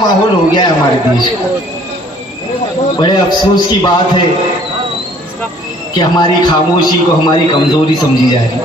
माहौल हो गया है हमारे देश में। बड़े अफसोस की बात है कि हमारी खामोशी को हमारी कमजोरी समझी जा रही,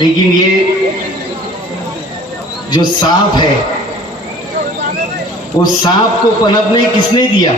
लेकिन ये जो सांप है, वो सांप को पनपने किसने दिया?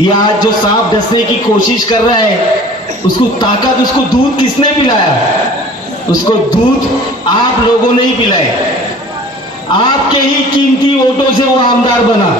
ये आज जो सांप डसने की कोशिश कर रहा है, उसको ताकत, उसको दूध किसने पिलाया? उसको दूध आप लोगों ने ही पिलाया। आपके ही कीमती वोटों से वो आमदार बना।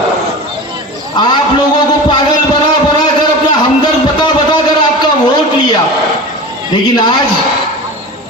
आप लोगों को पागल बना बना कर, अपना हमदर्द बता बता कर आपका वोट लिया। लेकिन आज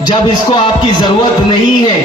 जब इसको आपकी जरूरत नहीं है,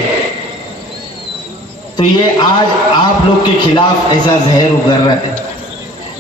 तो ये आज आप लोग के खिलाफ ऐसा जहर उगर रहा है।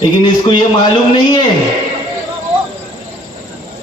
लेकिन इसको ये मालूम नहीं है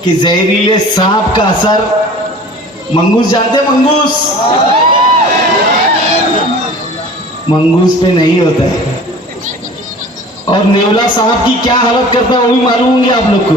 कि जहरीले सांप का असर, मंगूस जानते हैं? मंगूस पे नहीं होता है। और नेवला सांप की क्या हालत करता है वो भी मालूम होंगे आप लोग को।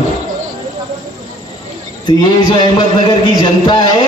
तो ये जो अहमदनगर की जनता है,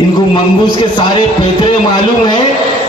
इनको मंगूस के सारे पैतरे मालूम है।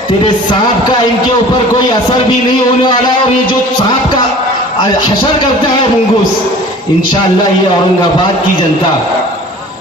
तेरे सांप का इनके ऊपर कोई असर भी नहीं होने वाला। और ये जो सांप का हशर करता है मंगूस, इंशाअल्लाह ये औरंगाबाद की जनता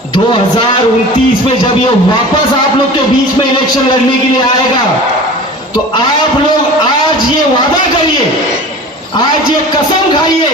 2029 में जब ये वापस आप लोग के बीच में इलेक्शन लड़ने के लिए आएगा, तो आप लोग आज ये वादा करिए, आज ये कसम खाइए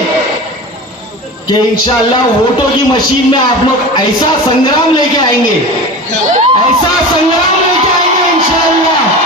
कि इंशाअल्लाह वोटों की मशीन में आप लोग ऐसा संग्राम लेके आएंगे, ऐसा संग्राम लेके आएंगे इंशाअल्लाह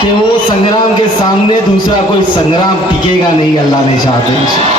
कि वो संग्राम के सामने दूसरा कोई संग्राम टिकेगा नहीं, अल्लाह ने चाहते।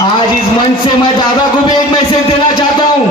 आज इस मंच से मैं दादा को भी एक मैसेज देना चाहता हूं।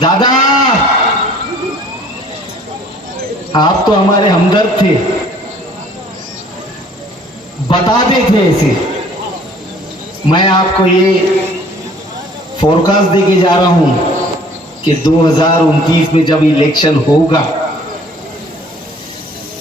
दादा, आप तो हमारे हमदर्द थे, बताते थे ऐसे। मैं आपको ये फोरकास्ट देके जा रहा हूं कि 2029 में जब इलेक्शन होगा,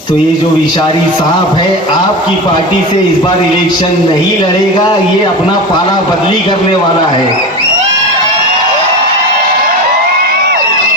तो ये जो विषारी सांप है आपकी पार्टी से इस बार इलेक्शन नहीं लड़ेगा। ये अपना पाला बदली करने वाला है।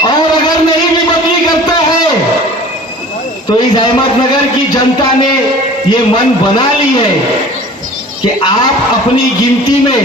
और अगर नहीं भी बदली करता है, तो इस अहमदनगर की जनता ने ये मन बना ली है कि आप अपनी गिनती में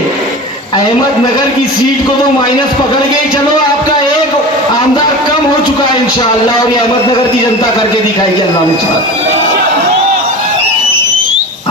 अहमदनगर की सीट को तो माइनस पकड़ के ही चलो। आपका एक आमदार कम हो चुका है इंशाअल्लाह, और ये अहमदनगर की जनता करके दिखाएगी, अल्लाह ने चाहा।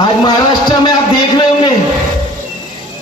आज महाराष्ट्र में आप देख रहे होंगे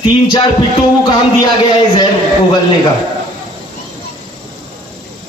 3-4 पिट्टों को काम दिया गया है जहर उगलने का।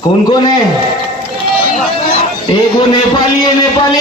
कौन कौन है? एक वो नेपाली है, नेपाली।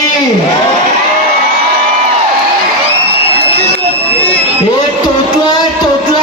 एक तोतला है, तोतला।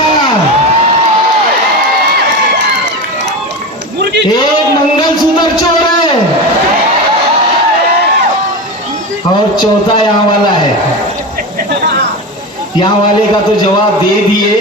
एक मंगलसूत्र चोर है, और चौथा यहां वाला है। यहां वाले का तो जवाब दे दिए।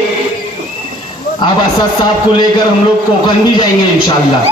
अब असद साहब को लेकर हम लोग कोकन भी जाएंगे इंशाअल्लाह,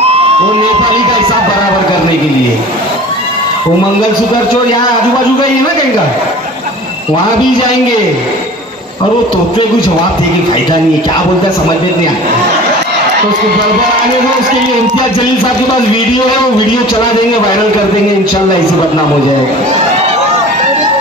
वो नेपाली का हिसाब बराबर करने के लिए। वो मंगलसूत्र चोर यहाँ आजू बाजू का ही है ना कहीं का, वहां भी जाएंगे। और वो तोते को जवाब देके फायदा नहीं है, क्या बोलता है समझ में नहीं आता, तो उसको गड़बड़ आने को उसके लिए इम्तियाज जलील साहब के पास वीडियो है, वो वीडियो चला देंगे, वायरल कर देंगे, इंशाल्लाह इसे बदनाम हो जाएगा।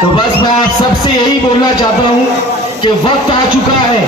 तो बस मैं आप सबसे यही बोलना चाहता हूं कि वक्त आ चुका है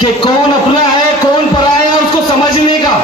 कि कौन अपना है कौन पराया है उसको समझने का।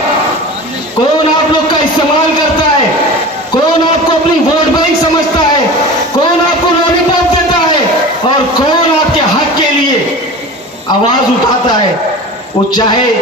कौन आप लोग का इस्तेमाल करता है, कौन आपको अपनी वोट बैंक समझता है, कौन आपको लॉलीपॉप देता है, और कौन आपके हक के लिए आवाज उठाता है। वो चाहे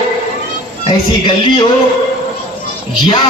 ऐसी गली हो या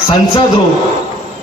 संसद हो,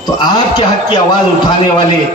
तो आपके हक की आवाज उठाने वाले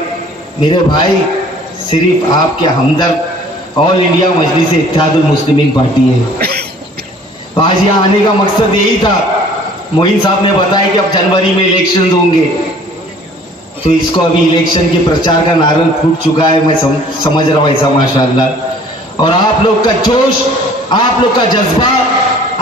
मेरे भाई सिर्फ आपके हमदर्द ऑल इंडिया मजलिस इत्तेहादुल मुस्लिमीन पार्टी है। तो आज यहाँ आने का मकसद यही था। मोइन साहब ने बताया कि अब जनवरी में इलेक्शन होंगे, तो इसको अभी इलेक्शन के प्रचार का नारंग फूट चुका है, मैं समझ रहा हूँ ऐसा माशाअल्लाह। और आप लोग का जोश, आप लोग का जज्बा,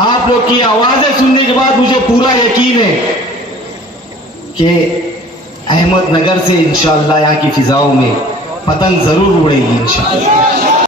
आप लोग की आवाजें सुनने के बाद मुझे पूरा यकीन है कि अहमदनगर से इंशाअल्लाह यहाँ की फिजाओं में पतंग जरूर उड़ेगी इंशाअल्लाह।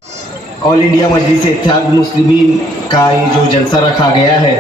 ऑल इंडिया मजलिस इत्तेहादुल मुस्लिमीन का ये जो जलसा रखा गया है,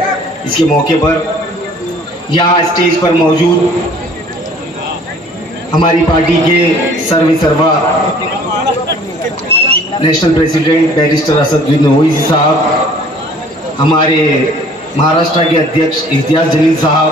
इसके मौके पर यहाँ स्टेज पर मौजूद हमारी पार्टी के सर्वा national president barrister Asaduddin Owaisi साहब, हमारे महाराष्ट्र के अध्यक्ष इम्तियाज जलील साहब,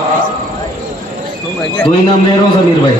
दो ही नाम ले रहा हूँ समीर भाई,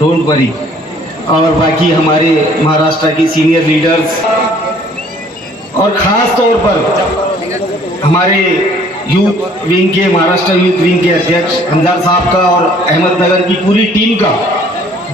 डोंट वरी, और बाकी हमारे महाराष्ट्र के सीनियर लीडर्स, और ख़ास तौर पर हमारे यूथ विंग के, महाराष्ट्र यूथ विंग के अध्यक्ष अंजार साहब का और अहमदनगर की पूरी टीम का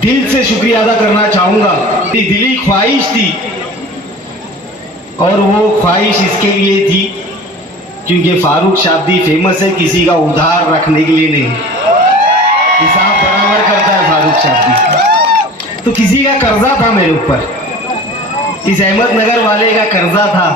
दिल से शुक्रिया अदा करना चाहूँगा। दिली ख्वाहिश थी, और वो ख्वाहिश इसके लिए थी क्योंकि फारूक शाब्दी फेमस है किसी का उधार रखने के लिए नहीं, हिसाब बराबर करता है फारूक शाब्दी। तो किसी का कर्जा था मेरे ऊपर, इस अहमदनगर वाले का कर्जा था,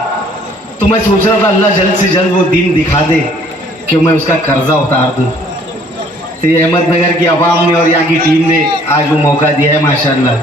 तो मैं सोच रहा था अल्लाह जल्द से जल्द वो दिन दिखा दे कि मैं उसका कर्जा उतार दूं। तो ये अहमदनगर की आवाम ने और यहाँ की टीम ने आज वो मौका दिया है माशाल्लाह।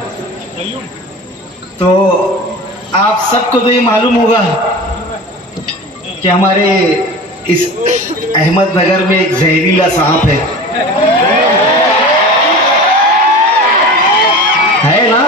तो आप सबको तो ये मालूम होगा कि हमारे इस अहमदनगर में एक जहरीला सांप है ना?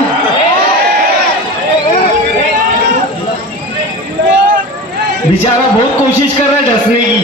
बेचारा बहुत कोशिश कर रहा है डसने की,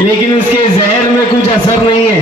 लेकिन उसके जहर में कुछ असर नहीं है।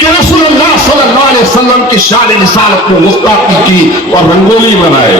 कि रसूलुल्लाह सल्लल्लाहु अलैहि वसल्लम की शान रिसालत को मुस्ताकी की और रंगोली बनाए,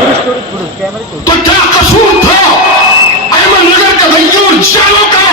तो क्या कसूर था अहमदनगर के गयूर जालों का,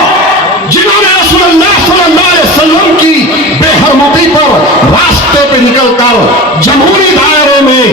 जिन्होंने रसूलुल्लाह सल्लल्लाहु अलैहि वसल्लम की बेहरमती पर रास्ते पे निकलकर जमहूरी दायरे में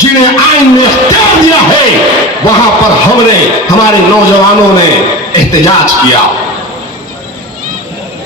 जिन्हें आइन ने इख्तियार दिया है, वहां पर हमने, हमारे नौजवानों ने एहतजाज किया।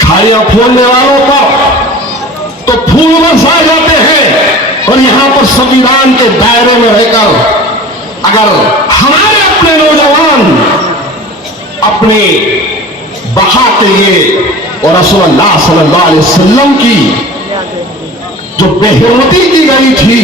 खालियां फोड़ने वालों पर तो फूल बरसाए जाते हैं, और यहां पर संविधान के दायरे में रहकर अगर हमारे अपने नौजवान अपने बका के लिए और रसूलुल्लाह सल्लल्लाहु अलैहि वसल्लम की जो बेहरमती की गई थी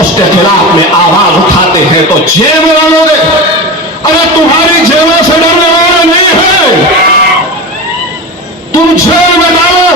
उसके खिलाफ में आवाज उठाते हैं तो जेल में डालोगे। अरे तुम्हारी जेलों से डरने वाले नहीं है, तुम जेल में डालो,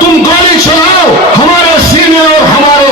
तुम गोली चलाओ, हमारे सीने और हमारे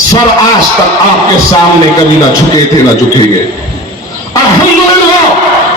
सर आज तक आपके सामने कभी ना झुके थे ना झुकेंगे। अल्हम्दुलिल्लाह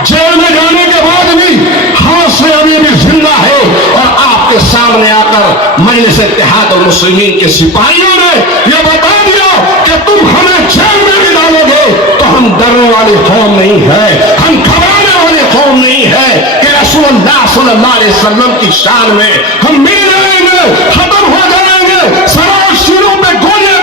जेल में जाने के बाद भी हौसले अभी भी जिंदा है, और आपके सामने आकर मजलिस इत्तेहाद और मुस्लिमीन के सिपाहियों ने यह बता दिया कि तुम हमें जेल में भी डालोगे तो हम डरने वाली कौम नहीं है, हम घबराने वाली कौम नहीं है कि रसूलुल्लाह सल्लल्लाहु अलैहि वसल्लम की शान में हम मिल जाएंगे, खत्म हो जाएंगे, सराय सिरों पे गोलियां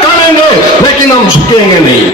करेंगे, लेकिन हम झुकेंगे नहीं।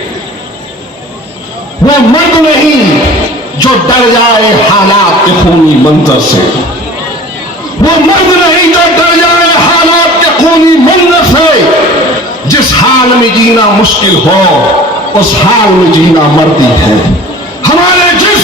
वो मर्द नहीं जो डर जाए हालात के खूनी मंजर से, वो मर्द नहीं जो डर जाए हालात के खूनी मंजर से। जिस हाल में जीना मुश्किल हो उस हाल में जीना मर्दी है। हमारे जिस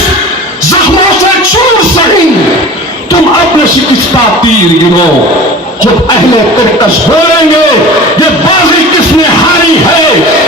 जख्मों से चूर सही तुम अपने शिकस्ता तीर गिनो, खुद अहले तिरकश बोलेंगे ये बाजी किसने हारी है,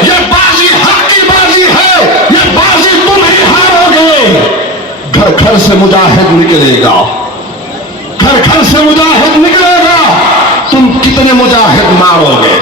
ये बाजी हक की बाजी है, ये बाजी तुम ही हारोगे। घर घर से मुजाहिद निकलेगा, घर घर से मुजाहिद निकलेगा, तुम कितने मुजाहिद मारोगे।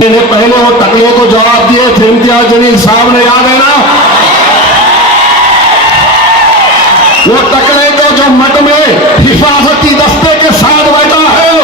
मैंने पहले वो तकले को जवाब दिए थे, इम्तियाज जलील साहब ने, याद है ना? वो तकले को जो मठ में हिफाजती दस्ते के साथ बैठा है,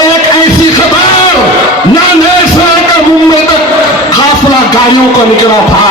एक ऐसी खबर नांदेड़ से लेकर मुंबई तक काफिला गाड़ियों को निकला था।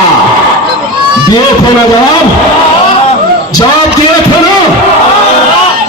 दिए थे ना जवाब दिए थे ना?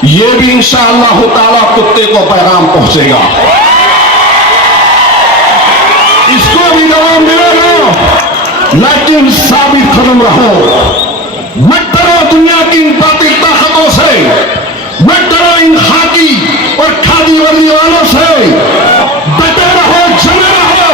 ये भी इंशाअल्लाह ताला कुत्ते को पैगाम पहुंचेगा, इसको भी जवाब मिलेगा। लेकिन साबित कदम रहो, मत डरो दुनिया की इन बातिल ताकतों से, मत डरो इन खाकी और खादी वर्दी वालों से, डटे रहो, जमे रहो,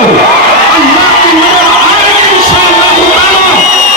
अल्लाह की मदद आएगी इंशाअल्लाह ताला।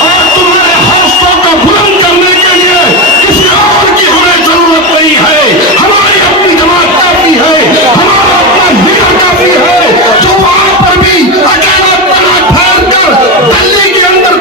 और तुम्हारे हौसलों को बुलंद करने के लिए किसी और की हमें जरूरत नहीं है, हमारी अपनी जमात काफी है, हमारा अपना लीडर काफी है, जो वहां पर भी अकेला तना फैल कर दिल्ली के अंदर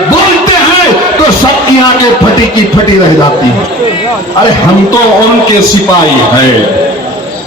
की फटी रह जाती है। अरे हम तो उनके सिपाही हैं,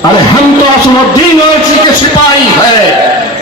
अरे हम तो असमुद्दीन ओवैसी के सिपाही हैं,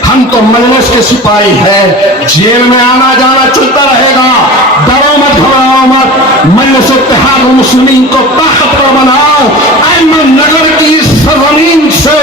हम तो मजलिस के सिपाही हैं। जेल में आना जाना चलता रहेगा, डरो मत, घबराओ मत। मजलिस इत्तेहाद मुस्लिमीन को ताकतवर बनाओ। अहमदनगर की सरजमीन से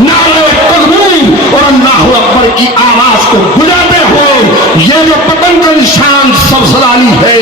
नारे तकबीर और अल्लाहू अकबर की आवाज को बुझाते हुए ये जो पतन का निशान सबसलाली है,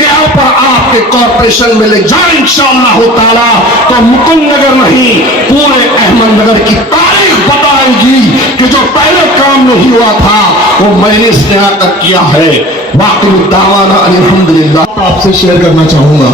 यहाँ पर आपके कॉर्पोरेशन में ले जाए इंशाअल्लाह ताला, तो मुकुंदनगर नहीं पूरे अहमदनगर की तारीख बताएगी कि जो पहले काम नहीं हुआ था वो मैंने इसने आकर किया है। वाक़ई दावाना अल्हम्दुलिल्लाह। आपसे शेयर करना चाहूँगा,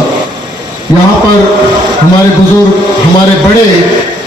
यहाँ पर हमारे बुजुर्ग, हमारे बड़े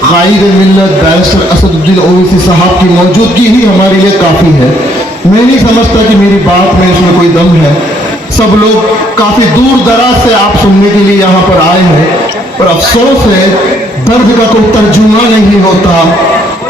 गाइद मिल्लत बैरिस्टर असदुद्दीन ओवैसी साहब की मौजूदगी ही हमारे लिए काफ़ी है। मैं नहीं समझता कि मेरी बात में इसमें कोई दम है। सब लोग काफ़ी दूर दराज से आप सुनने के लिए यहाँ पर आए हैं, पर अफसोस है दर्द का कोई तर्जुमा नहीं होता।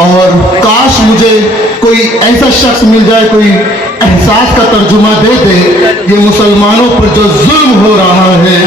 और काश मुझे कोई ऐसा शख्स मिल जाए, कोई एहसास का तर्जुमा दे दे ये मुसलमानों पर जो जुल्म हो रहा है,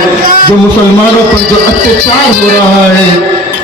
जो मुसलमानों पर जो अत्याचार हो रहा है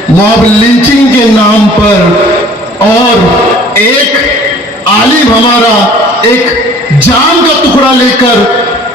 मॉब लिंचिंग के नाम पर। और एक आलिम हमारा एक जाम का टुकड़ा लेकर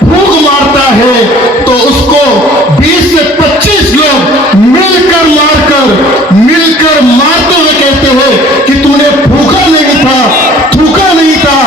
फूंक मारता है तो उसको 20 से 25 लोग मिलकर मारते हुए कहते हैं कि तूने फूंका नहीं था, थूका नहीं था।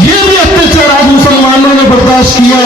ये भी अत्याचार आज मुसलमानों ने बर्दाश्त किया।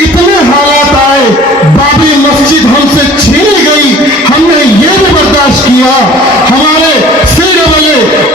इतने हालात आए, बाबरी मस्जिद हमसे छीनी गई, हमने ये भी बर्दाश्त किया। हमारे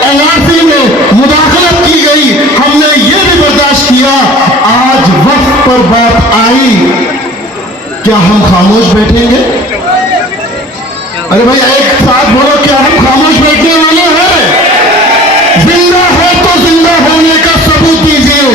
एनआरसी में मुदाखलत की गई, हमने ये भी बर्दाश्त किया। आज वक्त पर बात आई, क्या हम खामोश बैठेंगे? अरे भाई एक साथ बोलो, क्या हम खामोश बैठने वाले हैं? जिंदा है तो जिंदा होने का सबूत दीजिए।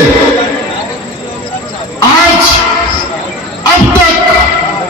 आज अब तक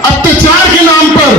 अत्याचार के नाम पर,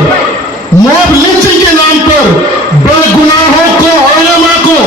मॉब लिंचिंग के नाम पर बेगुनाहों को, उलमा को,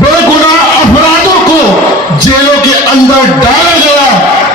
बेगुनाह अफरादों को जेलों के अंदर डाला गया।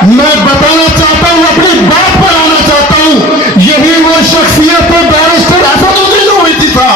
मैं बताना चाहता हूं, अपनी बात पर आना चाहता हूं, यही वो शख्सियत है बैरिस्टर असदुद्दीन ओवैसी था।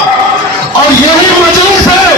और यही मजलिस है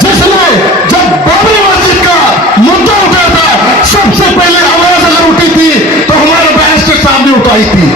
जिसने जब बाबरी मस्जिद का मुद्दा उठा था, सबसे पहले आवाज अगर उठी थी तो हमारे बैरिस्टर साहब ने उठाई थी।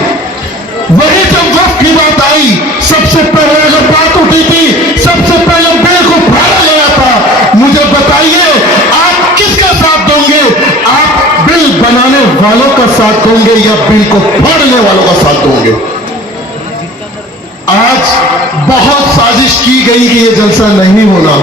वही जब वक्त की बात आई, सबसे पहले अगर बात उठी थी, सबसे पहले बिल को फाड़ा गया था। मुझे बताइए आप किसका साथ दोगे? आप बिल बनाने वालों का साथ दोगे या बिल को फाड़ने वालों का साथ दोगे? आज बहुत साजिश की गई कि यह जलसा नहीं होना।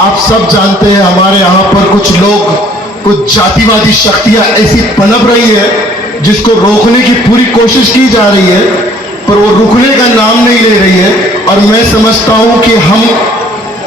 आप सब जानते हैं हमारे यहां पर कुछ लोग, कुछ जातिवादी शक्तियां ऐसी पनप रही है जिसको रोकने की पूरी कोशिश की जा रही है, पर वो रुकने का नाम नहीं ले रही है। और मैं समझता हूं कि हम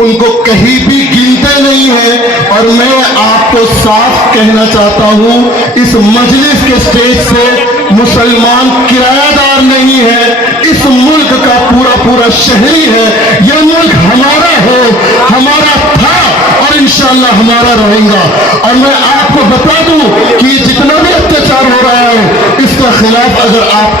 उनको कहीं भी गिनते नहीं है। और मैं आपको साफ कहना चाहता हूं, इस मजलिस के स्टेज से मुसलमान किरायादार नहीं है, इस मुल्क का पूरा शहरी है। यह मुल्क हमारा है, हमारा था और इंशाअल्लाह हमारा रहेगा। और मैं आपको बता दूं कि जितना भी अत्याचार हो रहा है, इसके खिलाफ अगर आप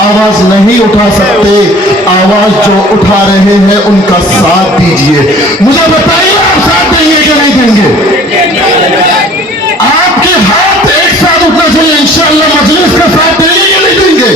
आवाज नहीं उठा सकते, आवाज जो उठा रहे हैं उनका साथ दीजिए। मुझे बताइए आप साथ देंगे कि नहीं देंगे? आपके हाथ एक साथ उठना चाहिए। इंशाअल्लाह मजलिस का साथ देंगे या नहीं देंगे?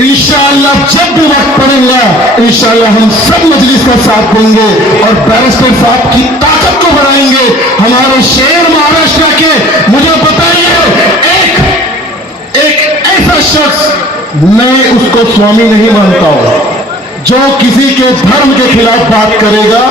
इंशाअल्लाह जब भी वक्त पड़ेगा, इंशाअल्लाह हम सब मजलिस का साथ देंगे और बैरिस्टर साहब की ताकत को बढ़ाएंगे। हमारे शहर महाराष्ट्र के, मुझे बताइए एक ऐसा शख्स, मैं उसको स्वामी नहीं मानता हूं, जो किसी के धर्म के खिलाफ बात करेगा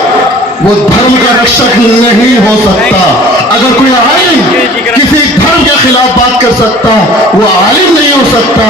वो धर्म का रक्षक नहीं हो सकता। अगर कोई आलिम किसी धर्म के खिलाफ बात कर सकता, वो आलिम नहीं हो सकता।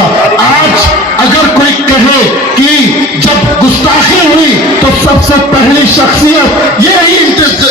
आज अगर कोई कहे कि जब गुस्ताखी हुई तो सबसे पहली शख्सियत यही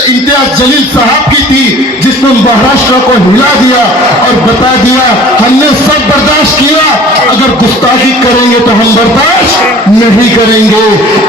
इम्तियाज जलील साहब की थी, जिसने महाराष्ट्र को हिला दिया और बता दिया हमने सब बर्दाश्त किया, अगर गुस्ताखी करेंगे तो हम बर्दाश्त नहीं करेंगे।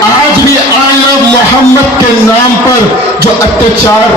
आज भी आई लव मोहम्मद के नाम पर जो अत्याचार,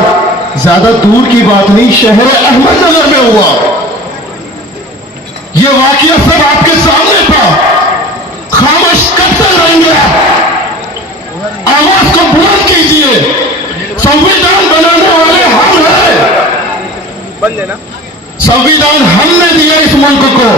ज्यादा दूर की बात नहीं, शहर अहमदनगर में हुआ, यह वाकया सब आपके सामने था। संविधान हमने दिया इस मुल्क को।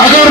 अगर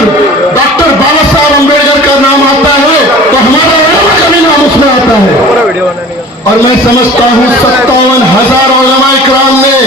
डॉक्टर बाबा साहब अम्बेडकर का नाम आता है तो हमारा उलमा का भी नाम उसमें आता है। और मैं समझता हूं 57,000 उलमा इकराम ने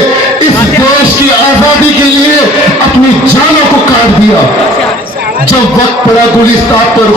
इस देश की आजादी के लिए अपनी जानों को काट दिया। जब वक्त पड़ा गुलिस्तान पर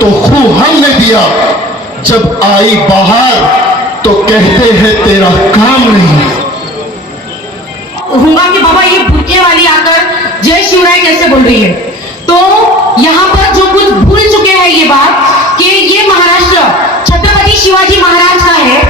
तो खूब हमने दिया, जब आई बाहर तो कहते हैं तेरा काम नहीं। कहूंगा कि बाबा ये भूखे वाली आकर जय शिवराय कैसे बोल रही है। तो यहाँ पर जो कुछ भूल चुके हैं ये बात कि ये महाराष्ट्र छत्रपति शिवाजी महाराज का है,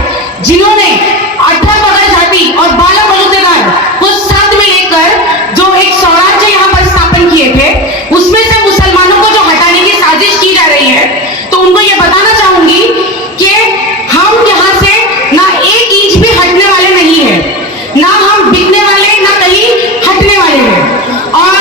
जिन्होंने 18 पगड़ जाति और 12 बलुतेदार को साथ में लेकर जो एक स्वराज्य यहाँ पर स्थापन किए थे, उसमें से मुसलमानों को जो हटाने की साजिश की जा रही है, तो उनको ये बताना चाहूंगी कि हम यहाँ से ना 1 इंच भी हटने वाले नहीं है, ना हम बिकने वाले, ना कहीं हटने वाले हैं। और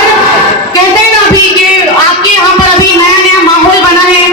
कहते हैं ना अभी कि आपके यहाँ पर अभी नया नया माहौल बना है,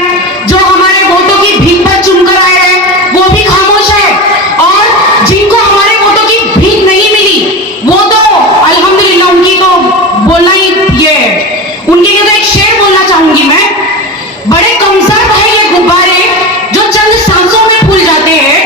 जो हमारे वोटों की भीख पर चुनकर आए हैं वो भी खामोश है, और जिनको हमारे वोटों की भीख नहीं मिली वो तो अल्हम्दुलिल्लाह उनकी तो बोलना ही ये है। उनके लिए तो एक शेर बोलना चाहूंगी मैं, बड़े कमजोर है ये गुब्बारे जो चंद सांसों में फूल जाते हैं,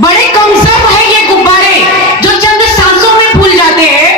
बड़े कमजोर है ये गुब्बारे जो चंद सांसों में फूल जाते हैं,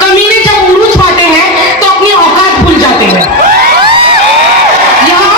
कमीने जब उरूज पाते हैं तो अपनी औकात भूल जाते हैं। यहाँ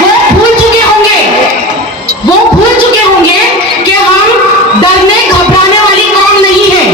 वो भूल चुके होंगे कि हम डरने घबराने वाली कौम नहीं है।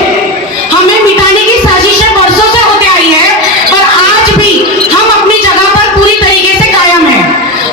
हमें मिटाने की साजिशें बरसों से होते आई है, पर आज भी हम अपनी जगह पर पूरी तरीके से कायम हैं।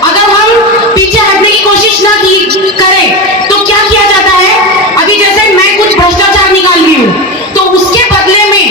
अगर हम पीछे हटने की कोशिश ना की करें तो क्या किया जाता है, अभी जैसे मैं कुछ भ्रष्टाचार निकाल रही हूँ तो उसके बदले में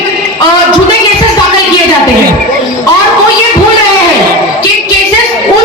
झूठे केसेस दाखिल किए जाते हैं, और वो ये भूल रहे हैं कि केसेस उन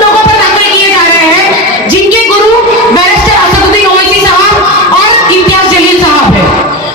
लोगों पर दाखिल किए जा रहे हैं जिनके गुरु बैरिस्टर असदुद्दीन ओवैसी साहब और इम्तियाज जलील साहब है।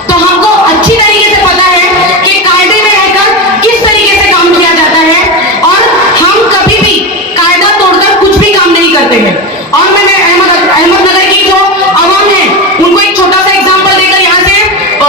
तो हमको अच्छी तरीके से पता है कि कायदे में रहकर किस तरीके से काम किया जाता है, और हम कभी भी कायदा तोड़कर कुछ भी काम नहीं करते हैं। और मैं अहमदनगर की जो आवाम है उनको एक छोटा सा एग्जांपल देकर यहाँ से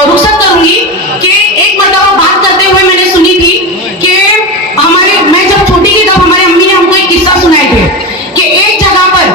रुखसत करूंगी कि एक मरतबा बात करते हुए मैंने सुनी थी कि मैं जब छोटी थी तब हमारी अम्मी ने हमको एक किस्सा सुनाए थे कि एक जगह पर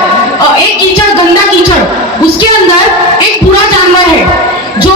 एक कीचड़, गंदा कीचड़, उसके अंदर एक बुरा जानवर है जो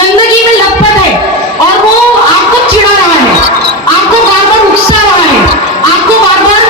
गंदगी में लथपथ है, और वो आपको चिढ़ा रहा है, आपको बार बार उकसा रहा है, आपको बार बार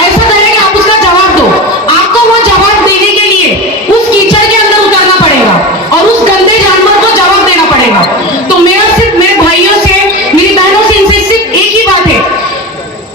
ऐसा करे कि आप उसका जवाब दो। आपको वो जवाब देने के लिए उस कीचड़ के अंदर उतरना पड़ेगा और उस गंदे जानवर को जवाब देना पड़ेगा। तो मेरे भाइयों से, मेरी बहनों से, इनसे सिर्फ एक ही बात है,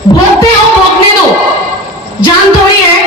भोगते हो भोगने दो, जान थोड़ी है।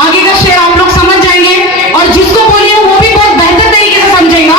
आगे का शेर आप लोग समझ जाएंगे, और जिसको बोलिए वो भी बहुत बेहतर तरीके से समझेगा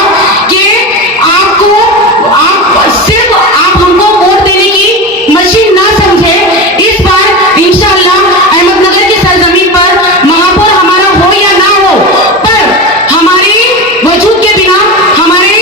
कि आप हमको वोट देने की मशीन ना समझे। इस बार इंशाअल्लाह अहमदनगर की सरजमीन पर महापौर हमारा हो या ना हो, पर हमारी वजूद के बिना, हमारे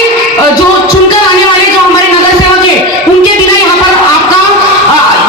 जो चुनकर आने वाले जो हमारे नगर सेवक है उनके बिना यहाँ पर आपका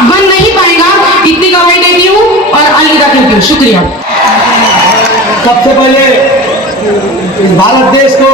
बन नहीं पाएगा। इतनी गवाही देती हूँ और अलविदा कहती हूँ। शुक्रिया। सबसे पहले इस भारत देश को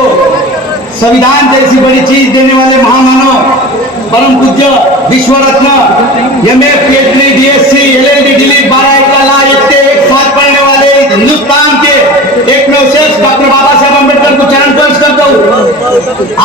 संविधान जैसी बड़ी चीज देने वाले महामानव परम पूज्य विश्व रत्न MA, PhD, DSc, LLB, DLitt 12 एक साथ पढ़ने वाले हिंदुस्तान के एकमेव शख्स डॉक्टर बाबा साहब अम्बेडकर को चरण स्पर्श करता हूँ।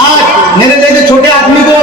आज मेरे जैसे छोटे आदमी को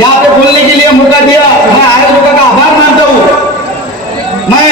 यहाँ पे बोलने के लिए मौका दिया, मैं आयोजकों का आभार मानता हूँ। मैं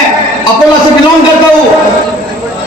अकोला से बिलोंग करता हूँ,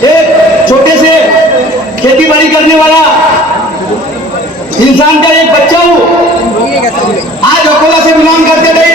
एक छोटे से खेती बाड़ी करने वाला इंसान का एक बच्चा हूँ। आज अकोला से बिलोंग करते थे,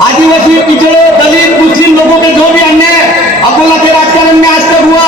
आदिवासी, पिछड़े, दलित, मुस्लिम लोगों के जो भी अन्याय अकोला के राजकारण में आज तक हुआ,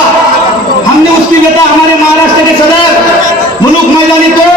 हमने उसकी व्यथा हमारे महाराष्ट्र के सदर मुलुक मैदानी को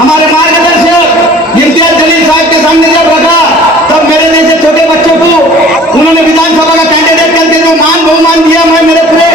हमारे मार्गदर्शक इम्तियाज जलील साहब के सामने जब रखा, तब मेरे जैसे छोटे बच्चों को उन्होंने विधानसभा का कैंडिडेट करके जो मान बहुमान दिया, मैं मेरे पूरे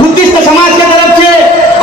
बुद्धिस्ट समाज के तरफ से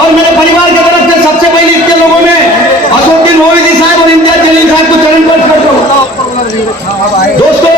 और मेरे परिवार के तरफ से सबसे पहले इसके लोगों में असदुद्दीन ओवैसी साहब और इम्तियाज जलील साहब को चरण स्पर्श करता हूं। दोस्तों,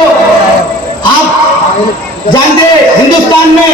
आप जानते हिंदुस्तान में,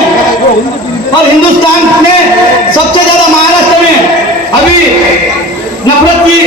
और हिंदुस्तान में सबसे ज्यादा महाराष्ट्र में अभी नफरत की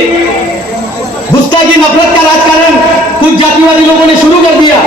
की नफरत का राजकारण कुछ जातिवादी लोगों ने शुरू कर दिया।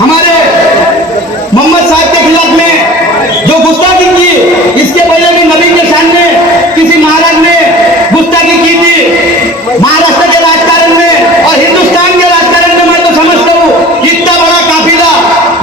हमारे मोहम्मद साहब के खिलाफ में जो गुस्ताखी की, इसके पहले भी नबी के सामने किसी महाराज ने गुस्ताखी की थी। महाराष्ट्र के राजकारण में और हिंदुस्तान के राजकारण में मैं तो समझता हूँ इतना बड़ा काफिला,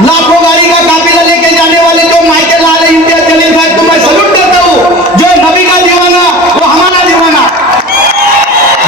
लाखों गाड़ी का काफिला लेके जाने वाले जो माइकल लाल इम्तियाज जलील साहब को मैं सलूट करता हूँ। जो नबी का दीवाना वो हमारा दीवाना।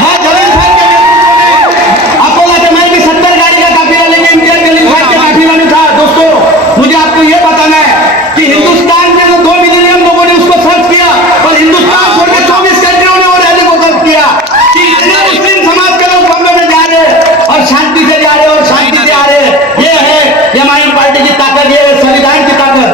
मैं जलील साहब के नेतृत्व में अकोला से मैं भी 70 गाड़ी का काफिला लेके इम्तियाज जलील साहब के काफिला में था। दोस्तों, मुझे आपको ये बताना है कि हिंदुस्तान के जो 2 मिलियन लोगों ने उसको सर्च किया और हिंदुस्तान छोड़ के 24 कंट्रियों ने वो रैली को सर्च किया कि इतने मुस्लिम समाज के लोग बॉम्बे में जा रहे और शांति से जा रहे और शांति से आ रहे। ये है एमआईएम पार्टी की ताकत, ये है संविधान की ताकत।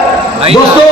दोस्तों,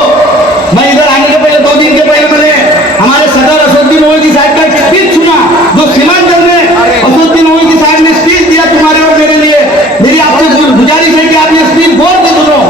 मैं इधर आने के पहले 2 दिन के पहले मैंने हमारे सदर असदुद्दीन ओवैसी साहब का एक स्पीच सुना, जो सीमांचल में असदुद्दीन ओवैसी साहब ने स्पीच दिया तुम्हारे और मेरे लिए। मेरी आपसे गुजारिश है कि आप ये स्पीच गौर से सुनो।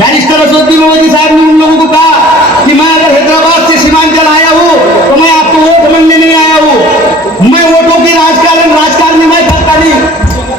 बैरिस्टर असदुद्दीन ओवैसी साहब ने उन लोगों को कहा कि मैं अगर हैदराबाद से सीमांचल आया हूँ तो मैं आपको वोट मांगने नहीं आया हूँ। मैं वोटों की राजकारण मैं करता नहीं,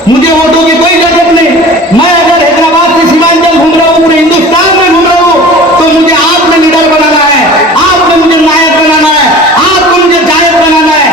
मुझे वोटों की कोई जरूरत नहीं। मैं अगर हैदराबाद से सीमांचल घूम रहा हूँ, पूरे हिंदुस्तान में घूम रहा हूँ, तो मुझे आपने लीडर बनाना है, आपने मुझे नायक बनाना है, आपको मुझे गायक बनाना है।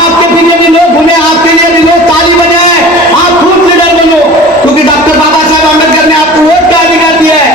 आपके पीछे भी लोग घूमे, आपके लिए भी लोग ताली बजाए, आप खुद लीडर बनो, क्योंकि डॉक्टर बाबा साहब अम्बेडकर ने आपको वोट का अधिकार दिया है।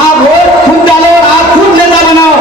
आप वोट खुद डालो और आप खुद नेता बनाओ।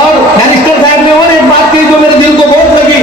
और बैरिस्टर साहब ने और एक बात कही जो मेरे दिल को बहुत लगी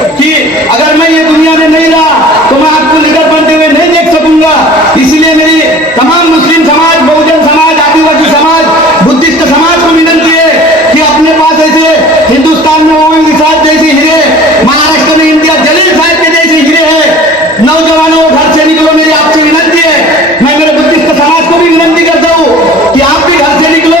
कि अगर मैं ये दुनिया में नहीं रहा तो मैं आपको लीडर बनते हुए नहीं देख सकूंगा। इसलिए मेरी तमाम मुस्लिम समाज, बहुजन समाज, आदिवासी समाज, बुद्धिस्ट समाज को विनती है कि अपने पास ऐसे हिंदुस्तान में ओवैसी साहब जैसे हीरे, महाराष्ट्र में इम्तियाज जलील साहब के जैसे हीरे हैं। नौजवानों, घर से निकलो, मेरी आपसे विनती है। मैं मेरे बुद्धिस्ट समाज को भी विनती करता हूँ कि आप भी घर से निकलो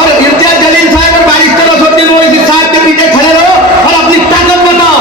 और इम्तियाज जलील साहब और बैरिस्टर असदुद्दीन ओवैसी साहब के पीछे खड़े रहो और अपनी ताकत बताओ।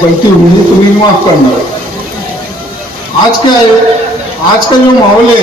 गलती हुई तो मुझे माफ करना। आज का जो माहौल है,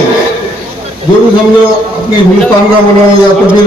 जो भी समझो अपने हिंदुस्तान का बोलो या तो फिर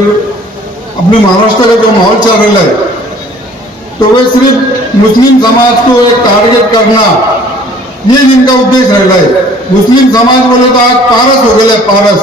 अपने महाराष्ट्र का जो माहौल चल रहा है, तो वह सिर्फ मुस्लिम समाज को एक टारगेट करना, ये जिनका उद्देश्य रह रहा है। मुस्लिम समाज बोले तो आज पारस हो गया, पारस।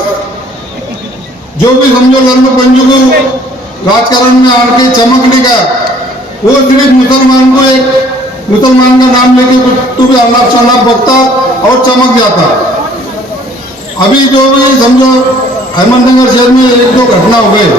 जो भी समझो लल्लू पंजू को राजकारण में आके चमकने का, वो सिर्फ मुसलमान को एक मुसलमान का नाम लेके तो भी अल्लाह शनाब बकता और चमक जाता। अभी जो भी समझो अहमदनगर शहर में 1-2 घटना हो गए,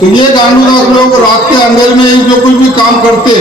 तो ये गांडूदास लोग रात के अंधेरे में जो कुछ भी काम करते,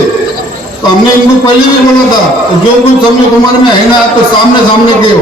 तो हमने इनको पहले भी बोला था तो जो कुछ समझो तुम्हारे में है ना तो सामने के हो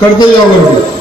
करते जाओ करके।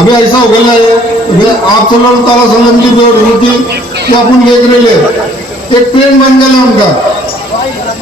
अभी ऐसा हो गया है, तो आप सल्लल्लाहु अलैहि वसल्लम की जो रूल थी कि अपन देख रहे एक ट्रेंड बन गया उनका।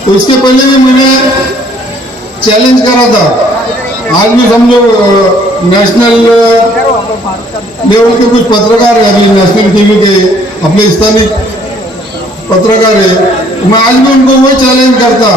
तो इसके पहले भी मैंने चैलेंज करा था। आज भी समझो नेशनल लेवल के कुछ पत्रकार है, अभी नेशनल टीवी के अपने स्थानीय पत्रकार है, तो मैं आज भी उनको वो चैलेंज करता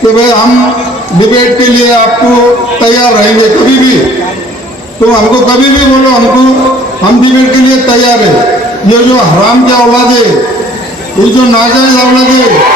कि भाई हम डिबेट के लिए आपको तैयार रहेंगे कभी भी, तो हमको कभी भी बोलो, हम डिबेट के लिए तैयार है। ये जो हराम के औलाद है, ये जो नाजायज औलाद है,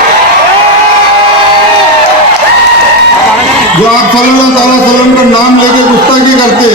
जो आप सल्लल्लाहु अलैहि वसल्लम का नाम लेके गुस्ताखी करते,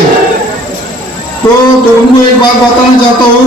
तो उनको एक बात बताना चाहता हूँ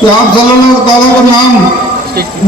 कि आप सल्लल्लाहु अलैहि वसल्लम का नाम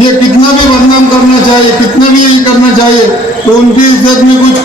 ये कितना भी बदनाम करना चाहिए, कितना भी ये करना चाहिए, तो उनकी इज्जत में कुछ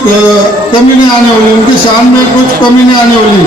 कमी नहीं आने वाली, उनकी शान में कुछ कमी नहीं आने वाली।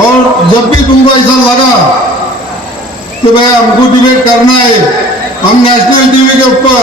और जब भी तुमको ऐसा लगा कि भाई हमको डिबेट करना है, हम नेशनल टीवी के ऊपर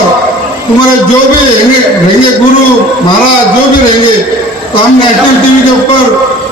तुम्हारे जो भी रहेंगे गुरु महाराज जो भी रहेंगे, तो हम नेशनल टीवी के ऊपर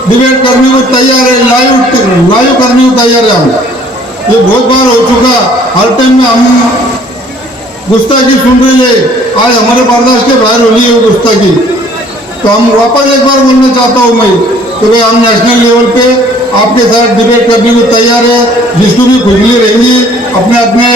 डिबेट करने को तैयार है, लाइव करने को तैयार है। हम ये बहुत बार हो चुका, हर टाइम में हम गुस्ताखी सुन रहे हैं, आज हमारे बर्दाश्त के बाहर हो रही है गुस्ताखी। तो हम वापस एक बार बोलना चाहता हूँ मैं कि भाई हम नेशनल लेवल पे आपके साथ डिबेट करने को तैयार है। जिसको भी खुजली रहेंगी अपने अपने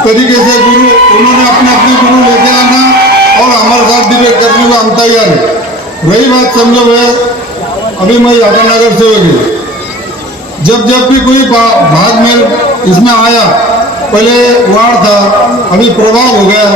तरीके से गुरु, उन्होंने अपने अपने गुरु लेके आना और हमारे साथ डिबेट करने को हम तैयार है। वही बात समझो है, अभी मैं यादवनगर से होगी, जब भी कोई भाग में इसमें आया, पहले वार्ड था, अभी प्रभाव हो गया,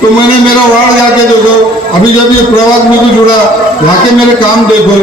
तो मैंने मेरा वार्ड जाके देखो, अभी जब ये प्रवास में भी जुड़ा, जाके मेरे काम देखो।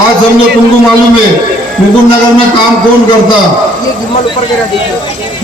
आज समझो तुमको मालूम है मुकुंद नगर में काम कौन करता,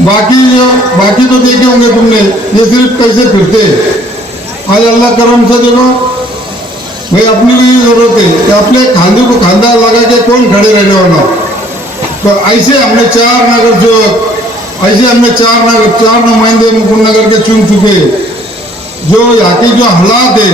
बाकी तो देखे होंगे तुमने, ये सिर्फ कैसे फिरते। आज अल्लाह करम से देखो भाई, अपनी को ये जरूरत है कि अपने खांदे को खांदा लगा के कौन खड़े रहने वाला। तो ऐसे हमने चार नुमाइंदे मुकुंद नगर के चुन चुके। जो यहाँ की जो हालात है,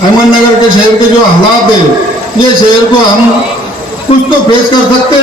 अहमदनगर के शहर के जो हालात है, ये शहर को हम कुछ तो फेस कर सकते,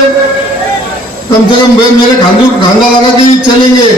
कम से कम भाई मेरे खांदे को खांदा लगा के ही चलेंगे।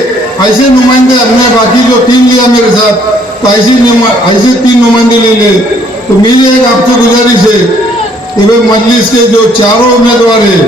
ऐसे नुमाइंदे हमने बाकी जो 3 लिया मेरे साथ, तो ऐसे 3 नुमाइंदे ले ले। तो मेरी एक आपसे गुजारिश है कि भाई मजलिस के जो चारों उम्मीदवार है,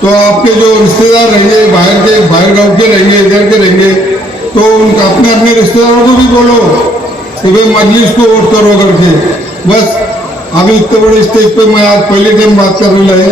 तो आपके जो रिश्तेदार रहेंगे, बाहर गांव के रहेंगे, इधर के रहेंगे, तो उनका अपने रिश्तेदारों को भी बोलो कि भाई मजलिस को वोट करो करके। बस अभी इतने बड़े स्टेज पे मैं आज पहले टाइम बात कर रहा है,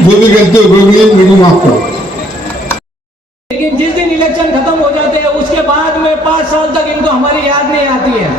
जो भी गलती होगी मेरे को माफ करो। लेकिन जिस दिन इलेक्शन खत्म हो जाते हैं उसके बाद में 5 साल तक इनको हमारी याद नहीं आती है।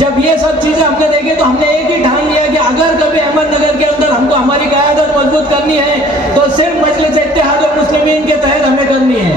जब ये सब चीजें हमने देखी तो हमने एक ही ठान लिया कि अगर कभी अहमदनगर के अंदर हमको हमारी क़यादत मजबूत करनी है तो सिर्फ मजलिस इत्तेहाद मुस्लिमीन के तहत हमें करनी है।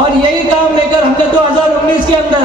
और यही काम लेकर हमने 2019 के अंदर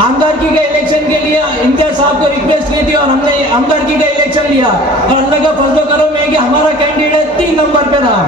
आमदारकी के इलेक्शन के लिए इम्तियाज साहब को रिक्वेस्ट की थी और हमने आमदारकी का इलेक्शन लिया। और अल्लाह का फजल करम है कि हमारा कैंडिडेट 3 नंबर पे रहा,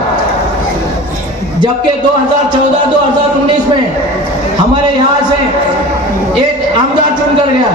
जबकि 2014-2019 में हमारे यहाँ से एक आमदार चुनकर गया,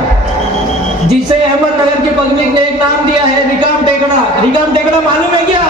जिसे अहमदनगर की पब्लिक ने एक नाम दिया है रिकाम टेकड़ा। रिकाम टेकड़ा मालूम है क्या?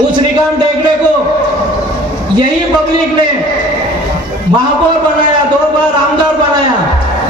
उस रिकाम टेकड़े को यही पब्लिक ने महापौर बनाया, 2 बार आमदार बनाया,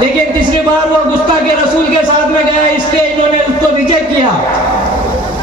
लेकिन तीसरी बार वो गुस्ताखे रसूल के साथ में गया, इसलिए इन्होंने उसको रिजेक्ट किया।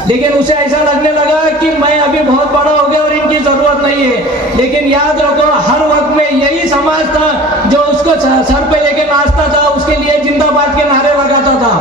लेकिन उसे ऐसा लगने लगा कि मैं अभी बहुत बड़ा हो गया और इनकी जरूरत नहीं है। लेकिन याद रखो, हर वक्त में यही समाज था जो उसको सर पे लेके नाचता था, उसके लिए जिंदाबाद के नारे लगाता था।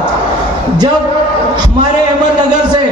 जब हमारे अहमदनगर से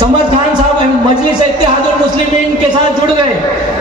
समद खान साहब मजलिस इत्तेहाद मुस्लिमीन के साथ जुड़ गए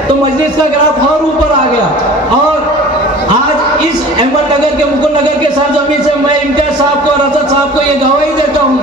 तो मजलिस का ग्राफ और ऊपर आ गया। और आज इस अहमदनगर के मुकुंद नगर के सरजमीन से मैं इम्तियाज साहब को, रजत साहब को ये गवाही देता हूँ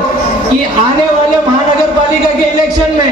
कि आने वाले महानगर पालिका के इलेक्शन में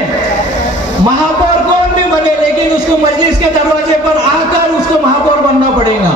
महापौर कौन भी बने, लेकिन उसको मजलिस के दरवाजे पर आकर उसको महापौर बनना पड़ेगा।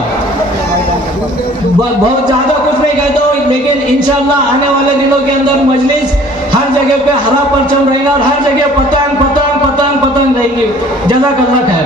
बहुत ज्यादा कुछ नहीं कहता हूँ, लेकिन इंशाल्लाह आने वाले दिनों के अंदर मजलिस हर जगह पे हरा परचम रहेगा और हर जगह पतंग पतंग पतंग पतंग रहेगी। जज़ाकल्लाह खैर।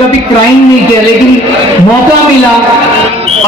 कभी क्राइम नहीं किया, लेकिन मौका मिला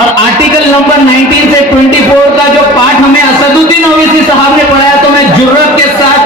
और आर्टिकल नंबर 19 से 24 का जो पाठ हमें असदुद्दीन ओवैसी साहब ने पढ़ाया, तो मैं जुर्रत के साथ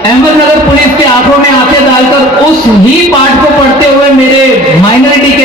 अहमदनगर पुलिस के आंखों में आंखें डालकर उस ही पाठ को पढ़ते हुए मेरे माइनॉरिटी के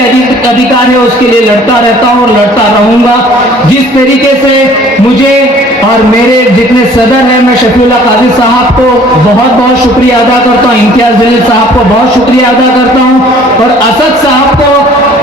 अधिकार है उसके लिए लड़ता रहता हूं और लड़ता रहूंगा। जिस तरीके से मुझे और मेरे जितने सदर हैं, मैं शफीउल्लाह काजी साहब को बहुत बहुत शुक्रिया अदा करता हूं, इम्तियाज जलील साहब को बहुत शुक्रिया अदा करता हूं और असद साहब को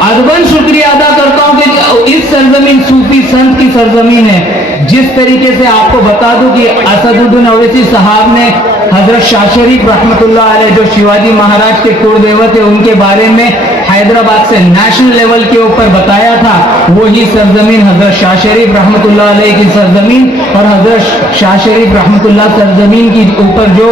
अदबन शुक्रिया अदा करता हूं कि इस सरजमीन सूफी संत की सरजमीन है। जिस तरीके से आपको बता दूं कि असदुद्दीन ओवैसी साहब ने हजरत शाह शरीफ रहमतुल्लाह अलैह जो शिवाजी महाराज के कुलदेवत है उनके बारे में हैदराबाद से नेशनल लेवल के ऊपर बताया था। वही सरजमीन हजरत शाह शरीफ रहमतुल्लाह अलैह की सरजमीन और हजरत शाह शरीफ रहमतुल्लाह सरजमीन की ऊपर जो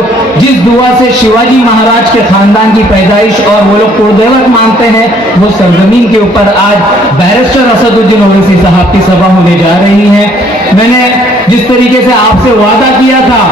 जिस दुआ से शिवाजी महाराज के खानदान की पैदाइश और वो लोग कुलदेवत मानते हैं, वो सरजमीन के ऊपर आज बैरिस्टर असदुद्दीन ओवैसी साहब की सभा होने जा रही है। मैंने जिस तरीके से आपसे वादा किया था,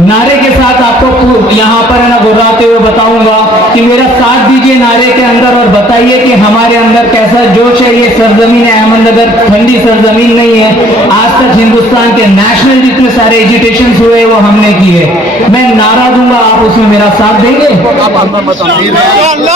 नारे के साथ आपको यहाँ पर है ना गुर्राते हुए बताऊंगा कि मेरा साथ दीजिए नारे के अंदर और बताइए कि हमारे अंदर कैसा जोश है। ये सरजमीन है अहमदनगर, ठंडी सरजमीन नहीं है। आज तक हिंदुस्तान के नेशनल जितने सारे एजिटेशन हुए वो हमने किए। मैं नारा दूंगा, आप उसमें मेरा साथ देंगे?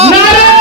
नारा